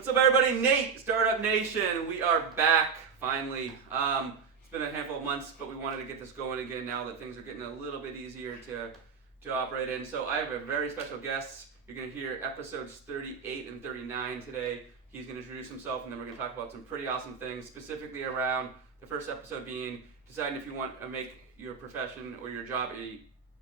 What's up, everybody? Nate, Startup Nation. We are back finally. It's been a handful of months, but we wanted to get this going again now that things are getting a little bit easier to operate in. So I have a very special guest. You're going to hear episodes 38 and 39 today. He's going to introduce himself, and then we're going to talk about some pretty awesome things, specifically around the first episode being deciding if you want to make your profession or your job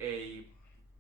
a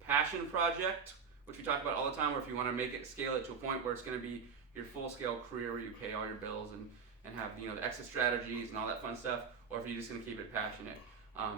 passion project, which we talk about all the time, or if you want to make it, scale it to a point where it's going to be your full-scale career where you pay all your bills and have the exit strategies and all that fun stuff, or if you're just going to keep it passionate.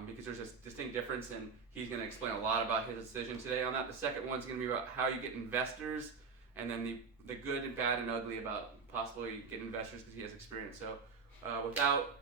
Because there's a distinct difference, and he's going to explain a lot about his decision today on that. The second one's going to be about how you get investors, and then the good and bad and ugly about possibly getting investors because he has experience. So without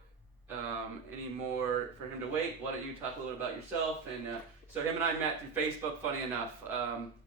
any more for him to wait, why don't you talk a little bit about yourself? And so him and I met through Facebook, funny enough,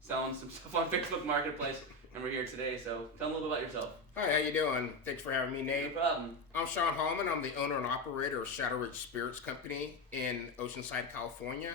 selling some stuff on Facebook Marketplace. And we're here today, so tell them a little bit about yourself. Hi, how you doing? Thanks for having me, Nate. No problem. I'm Sean Hallamon. I'm the owner and operator of Shadow Ridge Spirits Company in Oceanside, California.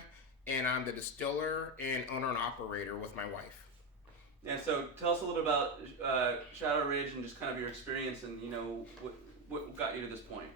And I'm the distiller and owner and operator with my wife. And so tell us a little bit about Shadow Ridge and just kind of your experience and, what got you to this point.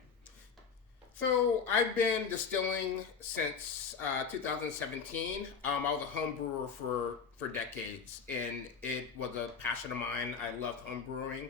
So I've been distilling since 2017. I was a home brewer for decades, and it was a passion of mine. I loved home brewing.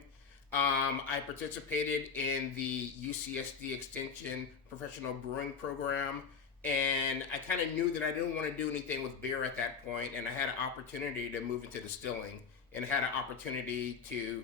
I participated in the UCSD Extension Professional Brewing Program, and I kind of knew that I didn't want to do anything with beer at that point, and I had an opportunity to move into distilling, and had an opportunity to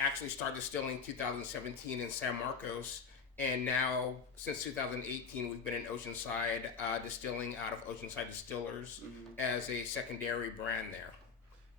actually start distilling 2017 in San Marcos. And now, since 2018, we've been in Oceanside, distilling out of Oceanside Distillers as a secondary brand there.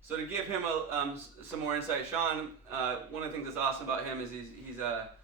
So to give him some more insight, Sean, one of the things that's awesome about him is he's not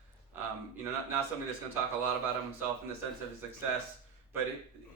somebody that's going to talk a lot about himself in the sense of his success, but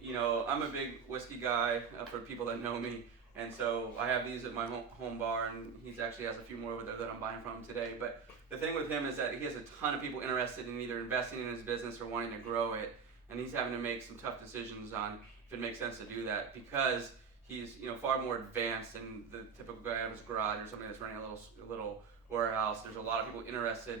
I'm a big whiskey guy for people that know me, and so I have these at my home bar, and he actually has a few more over there that I'm buying from him today. But the thing with him is that he has a ton of people interested in either investing in his business or wanting to grow it, and he's having to make some tough decisions on if it makes sense to do that because he's far more advanced than the typical guy out of his garage or somebody that's running a little warehouse. There's a lot of people interested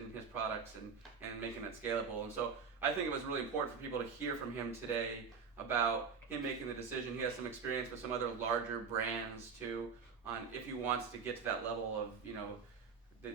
in his products and making it scalable, and so I think it was really important for people to hear from him today about him making the decision. He has some experience with some other larger brands too on if he wants to get to that level of the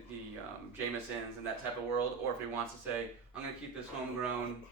Jamesons and that type of world, or if he wants to say, I'm going to keep this homegrown,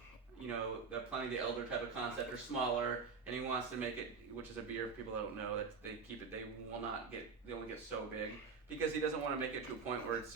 plenty of the elder type of concept or smaller, and he wants to make it, which is a beer for people that don't know, that they keep it, they only get so big, because he doesn't want to make it to a point where it's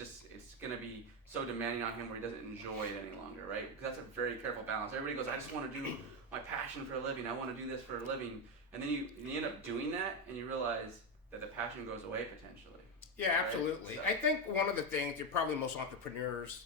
going to be so demanding on him where he doesn't enjoy it any longer, right? Because that's a very careful balance. Everybody goes, I just want to do my passion for a living, I want to do this for a living, and then you end up doing that, and you realize that the passion goes away potentially. Yeah, absolutely. Right? So I think one of the things that probably most entrepreneurs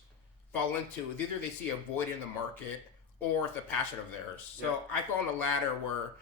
fall into is either they see a void in the market or it's a passion of theirs. So I fall on the latter where,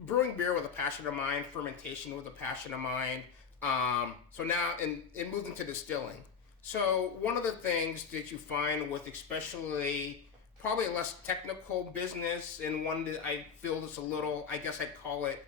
brewing beer was a passion of mine, fermentation was a passion of mine. So now, and moved into distilling. So one of the things that you find with especially probably a less technical business, and one that I feel is a little, I guess I'd call it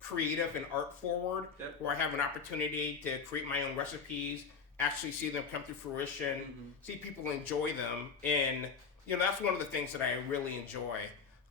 creative and art forward, where I have an opportunity to create my own recipes, actually see them come to fruition, see people enjoy them, and that's one of the things that I really enjoy.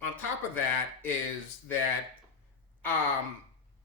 On top of that is that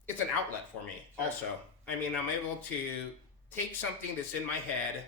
it's an outlet for me also. I mean, I'm able to take something that's in my head,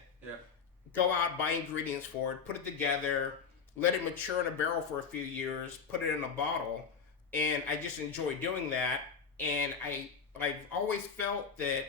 go out, buy ingredients for it, put it together, let it mature in a barrel for a few years, put it in a bottle, and I just enjoy doing that. And I've always felt that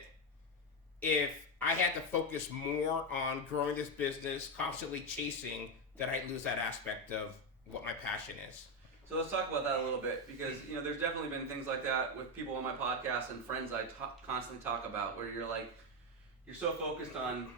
if I had to focus more on growing this business, constantly chasing, that I'd lose that aspect of what my passion is. So let's talk about that a little bit, because there's definitely been things like that with people on my podcast and friends I constantly talk about, where you're so focused on,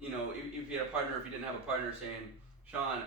if you had a partner, if you didn't have a partner saying, Sean,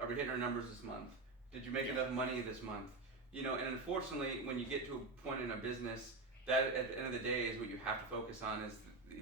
are we hitting our numbers this month? Did you make enough money this month? And unfortunately, when you get to a point in a business, that at the end of the day is what you have to focus on is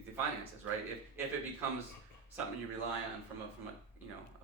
the finances, right? If it becomes something you rely on from a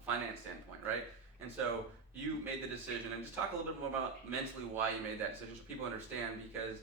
finance standpoint, right? And so you made the decision, and just talk a little bit more about mentally why you made that decision, so people understand. Because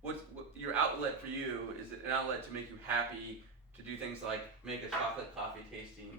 what your outlet for you is an outlet to make you happy, to to do things like make a chocolate coffee tasting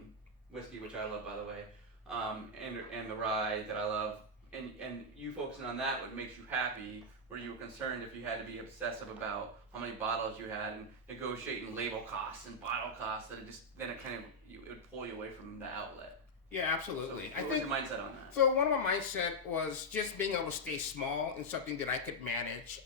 whiskey, which I love, by the way, and the rye that I love, and you focusing on that what makes you happy, where you were concerned if you had to be obsessive about how many bottles you had and negotiating label costs and bottle costs, that it would pull you away from the outlet. Yeah, absolutely. So what was your mindset on that? So one of my mindset was just being able to stay small in something that I could manage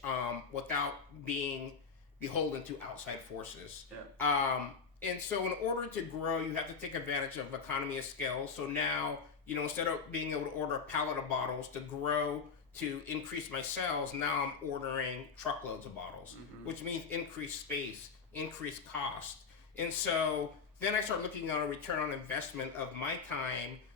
without being beholden to outside forces. Yeah. And so in order to grow, you have to take advantage of economy of scale. So now, instead of being able to order a pallet of bottles to grow to increase my sales, now I'm ordering truckloads of bottles, which means increased space, increased cost. And so then I start looking at a return on investment of my time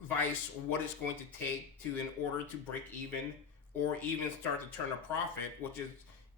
vice what it's going to take in order to break even or even start to turn a profit, which is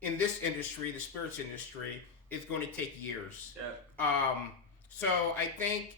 in this industry, the spirits industry, it's going to take years. Yeah. So I think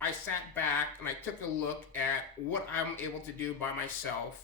I sat back and I took a look at what I'm able to do by myself,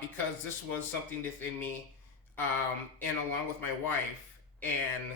because this was something that's in me, and along with my wife, and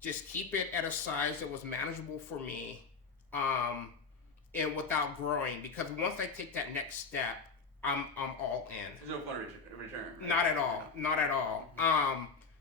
just keep it at a size that was manageable for me, and without growing. Because once I take that next step, I'm all in. There's no fun return. Right? Not at all. Not at all.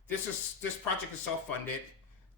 This project is self-funded.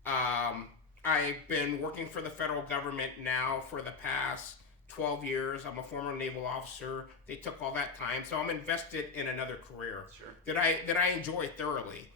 I've been working for the federal government now for the past 12 years. I'm a former naval officer. They took all that time, so I'm invested in another career that I enjoy thoroughly.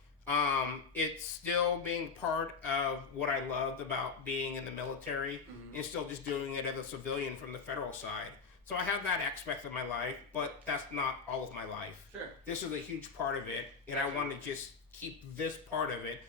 It's still being part of what I loved about being in the military, and still just doing it as a civilian from the federal side. So I have that aspect of my life, but that's not all of my life. Sure. This is a huge part of it, and I want to just keep this part of it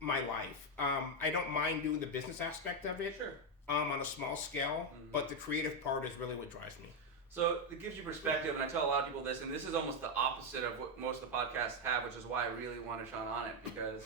my life. I don't mind doing the business aspect of it, on a small scale, but the creative part is really what drives me. So it gives you perspective, and I tell a lot of people this, and this is almost the opposite of what most of the podcasts have, which is why I really wanted Sean on it, because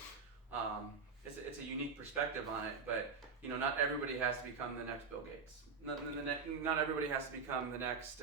it's a unique perspective on it. But not everybody has to become the next Bill Gates. Not everybody has to become the next.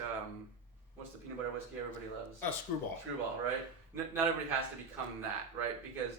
What's the peanut butter whiskey everybody loves? Screwball. Screwball, right? Not everybody has to become that, right? Because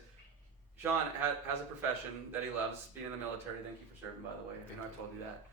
Sean has a profession that he loves, being in the military. Thank you for serving, by the way. I know I've told you that.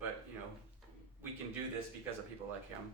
But we can do this because of people like him.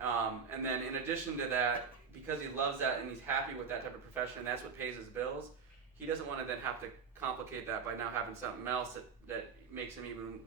And then in addition to that, because he loves that and he's happy with that type of profession, and that's what pays his bills, he doesn't want to then have to complicate that by now having something else that makes him even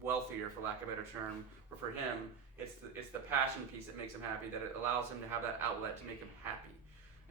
wealthier, for lack of a better term. Or for him, it's the passion piece that makes him happy, that it allows him to have that outlet to make him happy.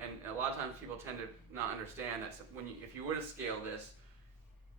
And a lot of times people tend to not understand that if you were to scale this,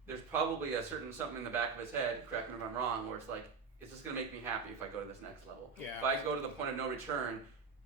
there's probably a certain something in the back of his head, correct me if I'm wrong, where it's like, is this going to make me happy if I go to this next level? Yeah. If I go to the point of no return,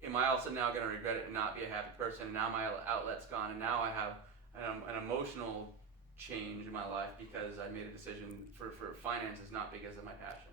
am I also now going to regret it and not be a happy person? Now my outlet's gone, and now I have an emotional change in my life because I made a decision for finances, not because of my passion.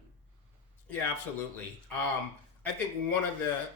Yeah, absolutely. I think one of the,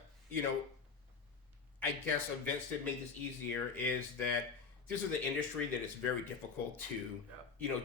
I guess events that make this easier is that this is an industry that is very difficult to,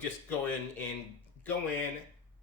just go in,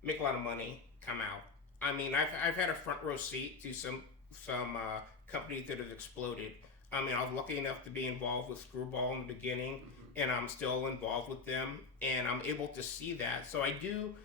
make a lot of money, come out. I mean, I've had a front row seat to some companies that have exploded. I mean, I was lucky enough to be involved with Screwball in the beginning, and I'm still involved with them, and I'm able to see that. So I do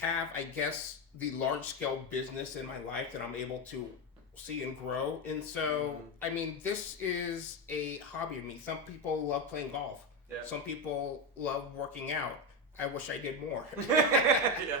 have, I guess, the large scale business in my life that I'm able to see and grow. And so, I mean, this is a hobby of me. Some people love playing golf. Yeah. Some people love working out. I wish I did more. Yeah.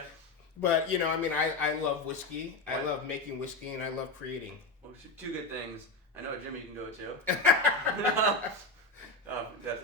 But, I love whiskey. I love making whiskey, and I love creating. Well, two good things. I know a gym you can go to.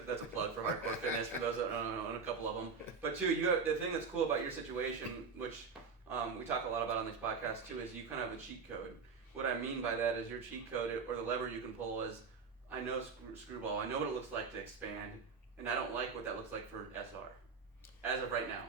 That's a plug for Hardcore Fitness for those that don't know, a couple of them. But two, the thing that's cool about your situation, which we talk a lot about on these podcasts too, is you kind of have a cheat code. What I mean by that is your cheat code, or the lever you can pull, is I know Screwball. I know what it looks like to expand, and I don't like what that looks like for SR. As of right now,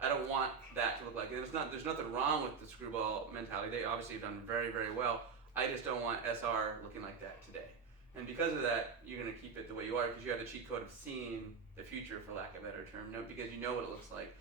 I don't want that to look like. There's nothing wrong with the Screwball mentality. They obviously have done very, very well. I just don't want SR looking like that today. And because of that, you're going to keep it the way you are, because you have the cheat code of seeing the future, for lack of a better term. Because you know what it looks like.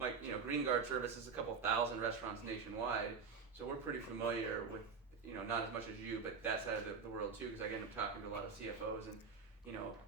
Like, Green Guard services a couple thousand restaurants nationwide, so we're pretty familiar with, not as much as you, but that side of the world too, because I end up talking to a lot of CFOs and,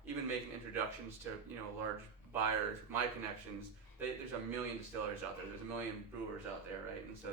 even making introductions to, large buyers, my connections, there's a million distilleries out there. There's a million brewers out there, right? And so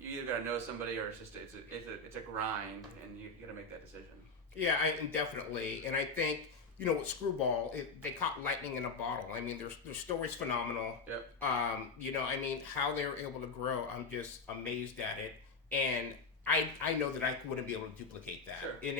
you either got to know somebody, or it's a grind, and you got to make that decision. Yeah, definitely. And I think, with Screwball, they caught lightning in a bottle. I mean, their story's phenomenal. Yep. How they were able to grow, I'm just amazed at it. And I know that I wouldn't be able to duplicate that. Sure. And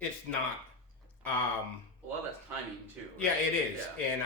it's not. A lot of that's timing too. Right? Yeah, it is. Yeah. And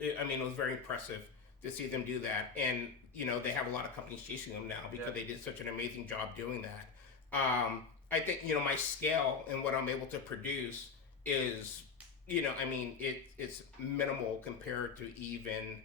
it was very impressive to see them do that. And they have a lot of companies chasing them now because they did such an amazing job doing that. I think my scale and what I'm able to produce is, it's minimal compared to even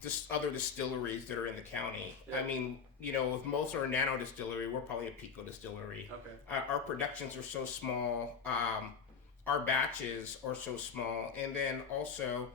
just other distilleries that are in the county. Yeah. I mean, if most are a nano distillery, we're probably a pico distillery. Okay. Our productions are so small. Our batches are so small, and then also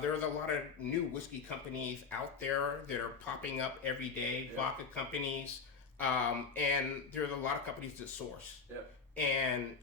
there's a lot of new whiskey companies out there that are popping up every day. Yeah. Vodka companies. And there's a lot of companies that source. Yep. And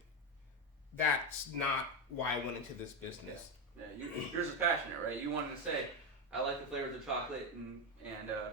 that's not why I went into this business. Yeah. Yours is passionate, right? You wanted to say, I like the flavors of chocolate and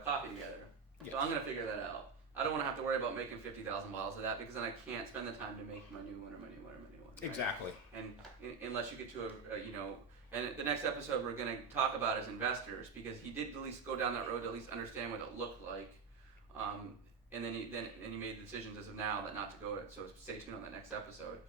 coffee together. Yes. So I'm going to figure that out. I don't want to have to worry about making 50,000 bottles of that, because then I can't spend the time to make my new one. Right? Exactly. And unless you get to and the next episode we're going to talk about is investors, because he did at least go down that road to at least understand what it looked like. And then he made the decisions as of now that not to go it. So stay tuned on that next episode.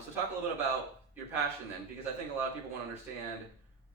So talk a little bit about your passion then, because I think a lot of people want to understand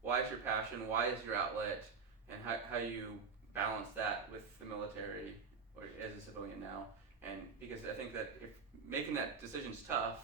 why it's your passion, why is your outlet, and how you balance that with the military or as a civilian now. And because I think that if making that decision's tough,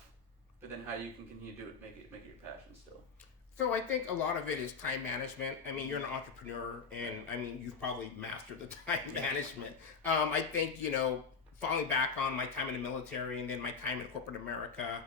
but then how you can continue to do it, make it your passion still. So I think a lot of it is time management. I mean, you're an entrepreneur, and you've probably mastered the time management. I think, falling back on my time in the military and then my time in corporate America,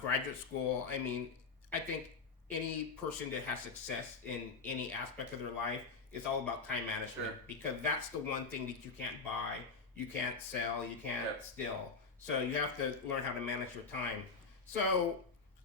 graduate school, I think any person that has success in any aspect of their life, it's all about time management. Sure. Because that's the one thing that you can't buy, you can't sell, you can't steal. So you have to learn how to manage your time. So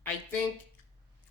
I think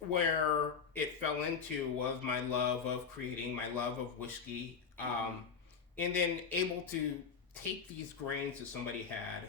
where it fell into was my love of creating, my love of whiskey, and then able to take these grains that somebody had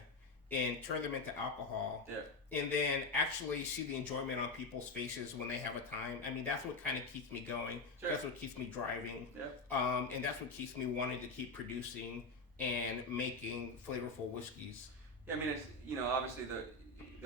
and turn them into alcohol, and then actually see the enjoyment on people's faces when they have a time. That's what kind of keeps me going. Sure. That's what keeps me driving, and that's what keeps me wanting to keep producing and making flavorful whiskeys. Yeah, it's obviously the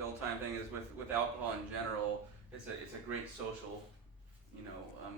old time thing is with alcohol in general. It's a great social,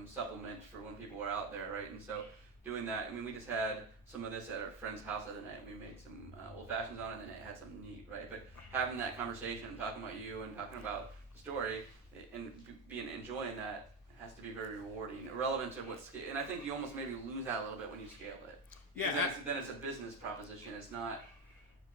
supplement for when people are out there, right? And so doing that, we just had some of this at our friend's house the other night. We made some old fashions on it, and then it had some neat, right? But having that conversation, talking about you and talking about the story, and enjoying that has to be very rewarding, relevant to what's. And I think you almost maybe lose that a little bit when you scale it. Yeah. Then it's a business proposition. It's not,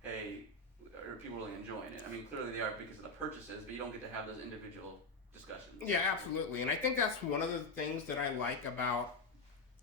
are people really enjoying it? Clearly they are because of the purchases, but you don't get to have those individual discussions. Yeah, absolutely. And I think that's one of the things that I like about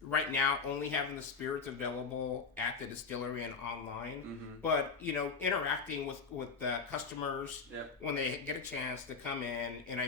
right now only having the spirits available at the distillery and online. Mm-hmm. But, interacting with the customers when they get a chance to come in. And I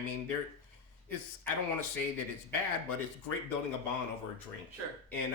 don't want to say that it's bad, but it's great building a bond over a drink. Sure. And,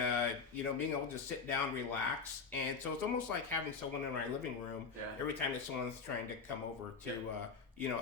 being able to sit down, relax. And so it's almost like having someone in my living room every time that someone's trying to come over to,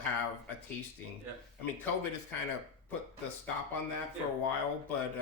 have a tasting. COVID has kind of put the stop on that for a while, but,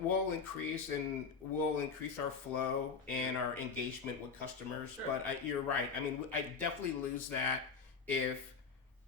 we'll increase our flow and our engagement with customers. Sure. But you're right. I definitely lose that if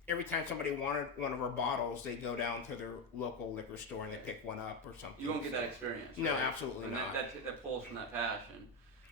every time somebody wanted one of our bottles, they go down to their local liquor store and they pick one up or something. You won't get that experience. No, right? absolutely not. That pulls from that passion.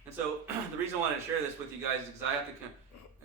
And so the reason I wanted to share this with you guys is because I have to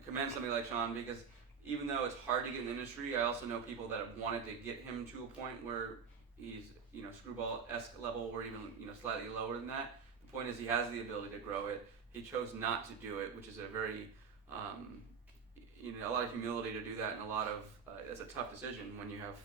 commend somebody like Sean, because even though it's hard to get in the industry, I also know people that have wanted to get him to a point where he's, Screwball-esque level, or even, slightly lower than that. The point is he has the ability to grow it. He chose not to do it, which is a very, a lot of humility to do that, and a lot of, it's a tough decision when you have,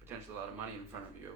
potentially a lot of money in front of you.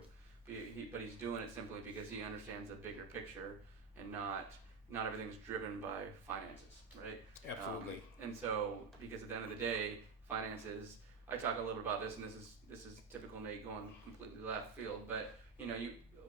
But he's doing it simply because he understands the bigger picture, and not everything's driven by finances, right? Absolutely. And so, because at the end of the day, finances, I talk a little bit about this, and this is typical Nate going completely left field, but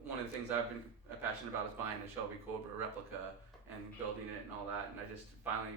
one of the things I've been passionate about is buying a Shelby Cobra replica and building it and all that, and I just finally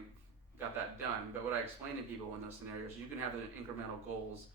got that done. But what I explain to people in those scenarios, you can have the incremental goals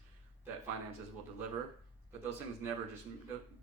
that finances will deliver, but those things never just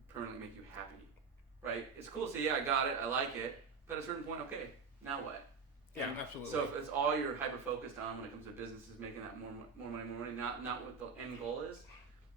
permanently make you happy, right? It's cool to say, yeah, I got it, I like it, but at a certain point, okay, now what? Yeah, absolutely. So if it's all you're hyper-focused on when it comes to business is making that more money, not what the end goal is.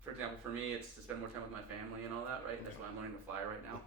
For example, for me, it's to spend more time with my family and all that, right? And that's why I'm learning to fly right now.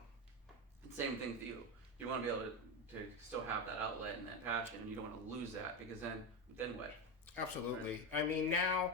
Same thing with you. You want to be able to still have that outlet and that passion, and you don't want to lose that, because then what? Absolutely. Right? I mean, now,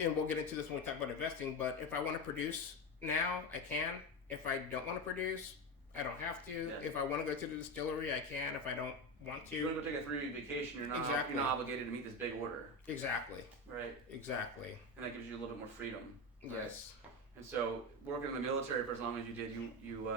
and we'll get into this when we talk about investing, but if I want to produce now, I can. If I don't want to produce, I don't have to. Yeah. If I want to go to the distillery, I can. If I don't want to. If you want to go take a 3-week vacation, you're not obligated to meet this big order. Exactly. Right. Exactly. And that gives you a little bit more freedom. Right? Yes. And so working in the military for as long as you did, you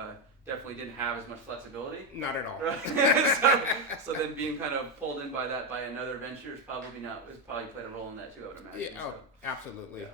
definitely didn't have as much flexibility. Not at all. Right? so then being kind of pulled in by another venture is probably played a role in that too, I would imagine. Yeah. Oh, absolutely. Yeah.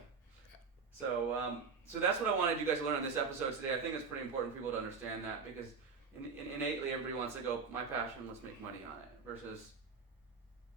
So that's what I wanted you guys to learn on this episode today. I think it's pretty important for people to understand that, because innately everybody wants to go, my passion, let's make money on it, versus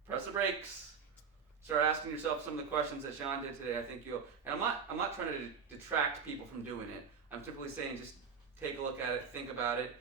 press the brakes. Start asking yourself some of the questions that Sean did today. I think and I'm not trying to detract people from doing it. I'm simply saying just take a look at it, think about it,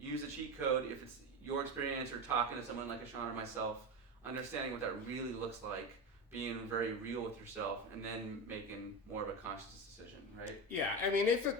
use a cheat code if it's your experience or talking to someone like a Sean or myself, understanding what that really looks like, being very real with yourself, and then making more of a conscious decision, right? Yeah, I mean, it's a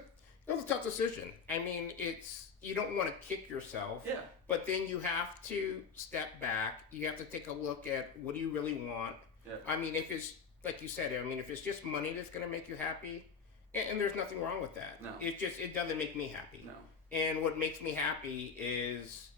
tough decision. I mean, you don't want to kick yourself. Yeah. But then you have to step back. You have to take a look at what do you really want. Yeah. I mean, if it's like you said, if it's just money that's going to make you happy, and there's nothing wrong with that. No. It doesn't make me happy. No. And what makes me happy is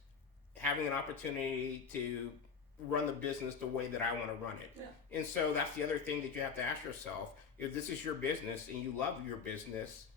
having an opportunity to run the business the way that I want to run it. Yeah. And so that's the other thing that you have to ask yourself. If this is your business and you love your business,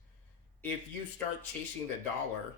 if you start chasing the dollar,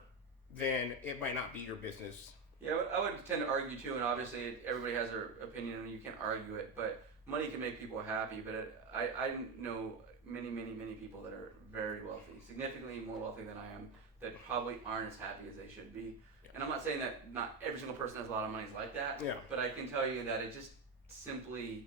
then it might not be your business. Yeah, I would tend to argue too, and obviously everybody has their opinion and you can't argue it, but money can make people happy. But I know many people that are very wealthy, significantly more wealthy than I am, that probably aren't as happy as they should be. Yeah. And I'm not saying that not every single person has a lot of money is like that, yeah. But I can tell you that it just simply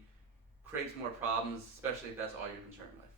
creates more problems, especially if that's all you're concerned with.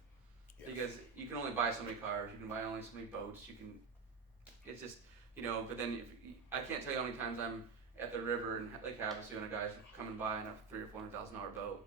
Yes. Because you can only buy so many cars, you can buy only so many boats, it's just, but then I can't tell you how many times I'm at the river in Lake Havasu and a guy's coming by in a $300,000 or $400,000 boat.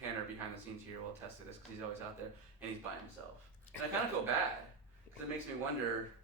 Tanner behind the scenes here will attest to this because he's always out there and he's by himself. And I kind of feel bad because it makes me wonder,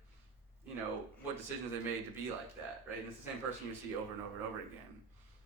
what decisions they made to be like that, right? And it's the same person you see over and over and over again,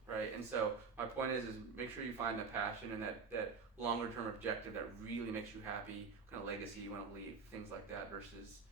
right? And so my point is make sure you find that passion and that longer term objective that really makes you happy, kind of legacy you want to leave, things like that, versus,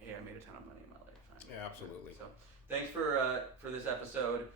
hey, I made a ton of money in my lifetime. Yeah, absolutely. So thanks for this episode.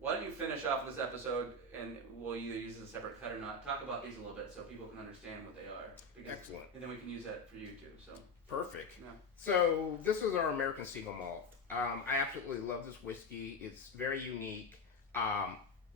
Why don't you finish off this episode, and we'll either use it as a separate cut or not. Talk about these a little bit so people can understand what they are. Excellent. And then we can use that for you too. So perfect. Yeah. So this is our American Single Malt. I absolutely love this whiskey. It's very unique.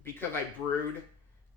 Because I brewed,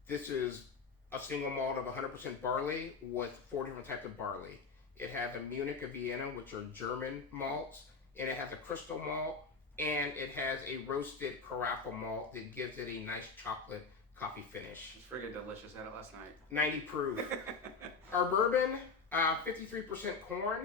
this is a single malt of 100% barley with 4 different types of barley. It has a Munich, a Vienna, which are German malts, and it has a crystal malt, and it has a roasted carafa malt that gives it a nice chocolate coffee finish. It's friggin' delicious. I had it last night. 90 proof. Our bourbon, 53% corn,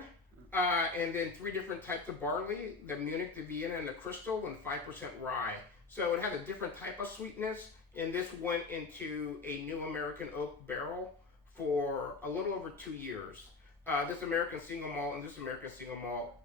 and then 3 different types of barley, the Munich, the Vienna, and the crystal, and 5% rye. So it has a different type of sweetness, and this went into a new American oak barrel for a little over 2 years. This American single malt and this American single malt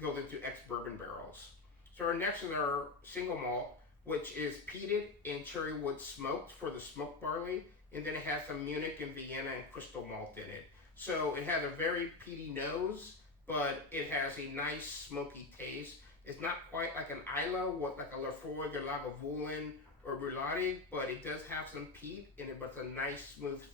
goes into ex-bourbon barrels. So our next is our single malt, which is peated and cherry wood smoked for the smoked barley, and then it has some Munich and Vienna and crystal malt in it. So it has a very peaty nose, but it has a nice smoky taste. It's not quite like an Isla, like a Lafroig or Lagavulin or Brulati, but it does have some peat in it, but it's a nice smooth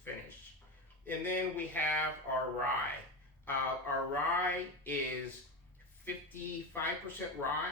finish. And then we have our rye. Our rye is 55% rye,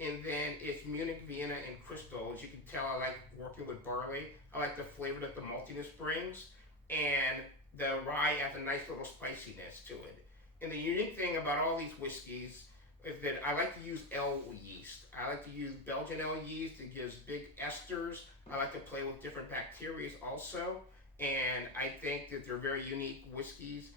and then it's Munich, Vienna, and crystal. As you can tell, I like working with barley. I like the flavor that the maltiness brings, and the rye has a nice little spiciness to it. And the unique thing about all these whiskeys, is that I like to use L yeast. I like to use Belgian L yeast. It gives big esters. I like to play with different bacteria also. And I think that they're very unique whiskeys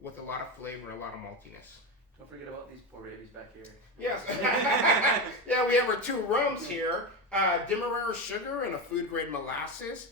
with a lot of flavor and a lot of maltiness. Don't forget about these poor babies back here. Yes. Yeah, we have our two rums here. Demerara sugar and a food grade molasses.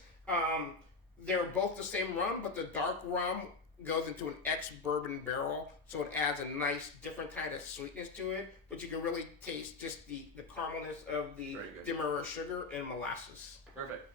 They're both the same rum, but the dark rum goes into an ex-bourbon barrel, so it adds a nice, different kind of sweetness to it. But you can really taste just the caramelness of the Demerara sugar and molasses. Perfect.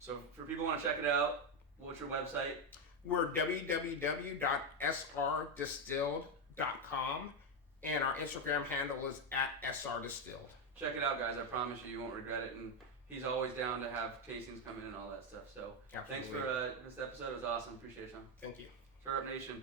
So for people who want to check it out, what's your website? We're www.srdistilled.com, and our Instagram handle is @srdistilled. Check it out, guys. I promise you won't regret it. And he's always down to have tastings come in and all that stuff. So Absolutely. Thanks for this episode. It was awesome. Appreciate it, Sean. Thank you. Stir Up Nation.